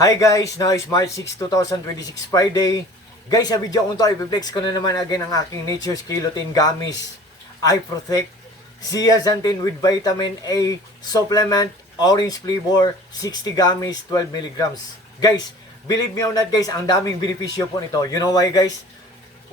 Hi guys, now is March 6, 2026 Friday. Guys, sa video kong to, i-flex ko na naman again ang aking Nature's Kilotin Gummies. I Protect Zeaxanthin with Vitamin A Supplement, Orange Flavor, 60 gummies, 12 milligrams. Guys, believe me or not guys, ang daming benepisyo po nito. You know why guys?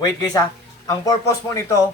Wait guys ha. Ang purpose po nito,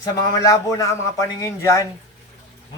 sa mga malabo na ang mga paningin dyan,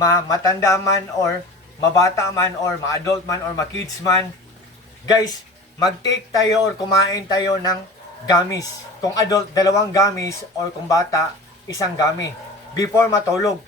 matanda man or mabata man or ma-adult man or ma-kids man, guys, mag-take tayo or kumain tayo ng gummies. Kung adult, 2 gummies or kung bata, 1 gummy. Before matulog.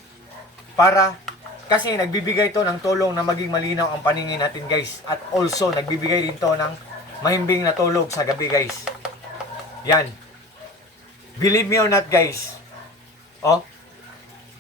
Para, kasi nagbibigay to ng tulong na maging malinaw ang paningin natin guys. At also, nagbibigay din to ng mahimbing na tulog sa gabi guys. Yan. Believe me or not guys. Oh.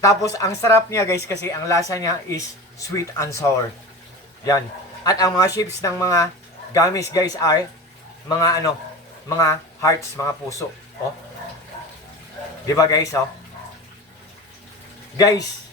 Tapos, ang sarap niya guys kasi ang lasa niya is sweet and sour. Yan. At ang mga shapes ng mga gummies guys are mga hearts, mga puso. Oh. 'Di ba guys, oh? Guys,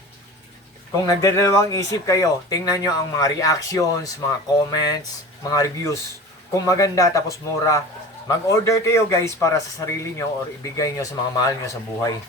kung nagdadalawang isip kayo, tingnan nyo ang mga reactions, mga comments, mga reviews. Kung maganda tapos mura, mag-order kayo guys para sa sarili nyo or ibigay nyo sa mga mahal nyo sa buhay.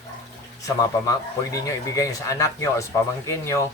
Sa mga pwede nyo ibigay nyo sa anak nyo or sa pamangkin nyo,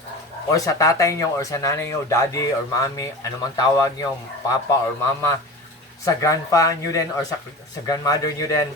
or sa tatay nyo, or sa nanay nyo, daddy, or mommy, anumang tawag nyo, papa or mama, sa grandpa nyo din, or sa grandmother nyo din,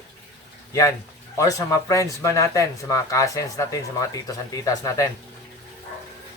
yan. Or sa mga friends man natin, sa mga cousins natin, sa mga titos and titas natin.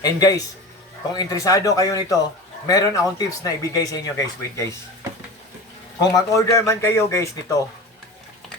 And guys, kung interesado kayo nito, meron akong tips na ibigay sa inyo guys. Wait guys. Kung mag-order man kayo guys nito,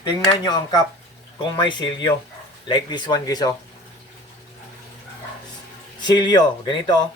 tingnan nyo ang cup kung may silyo. Like this one guys, oh. Silyo, ganito.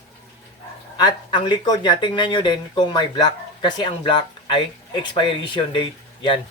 At ang likod niya, tingnan nyo din kung may black. Kasi ang black ay expiration date. Yan.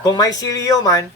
Kung may silyo man,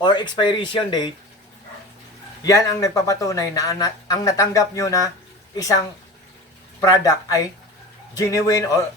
or expiration date, yan ang nagpapatunay na ang natanggap nyo na isang product ay genuine or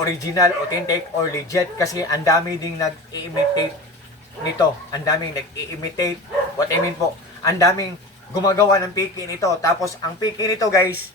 original, authentic, or legit. Kasi ang dami ding nag-i-imitate nito. Ang daming nag-i-imitate. What I mean po, ang daming gumagawa ng piki nito. Tapos, ang piki nito guys,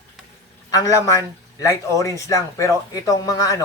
ang laman, light orange lang. Pero, itong mga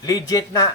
legit na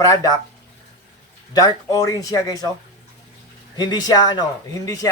product, dark orange siya guys, oh. Hindi siya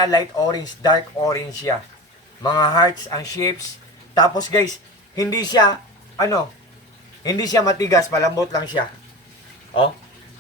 light orange, dark orange siya. Mga hearts, ang shapes. Tapos guys, hindi siya matigas, malambot lang siya. Oh,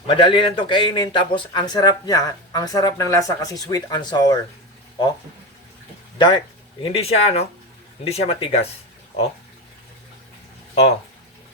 madali lang to kainin. Tapos, ang sarap niya, ang sarap ng lasa kasi sweet and sour. Oh, dark, hindi siya matigas. Oh. Oh,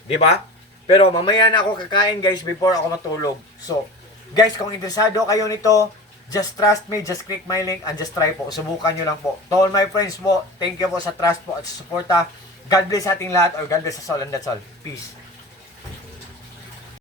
'di ba? Pero mamaya na ako kakain guys before ako matulog. So, guys, kung interesado kayo nito, just trust me, just click my link and just try po. Subukan nyo lang po. To all my friends po, thank you po sa trust po at suporta. God bless ating lahat, or God bless us all, and that's all. Peace.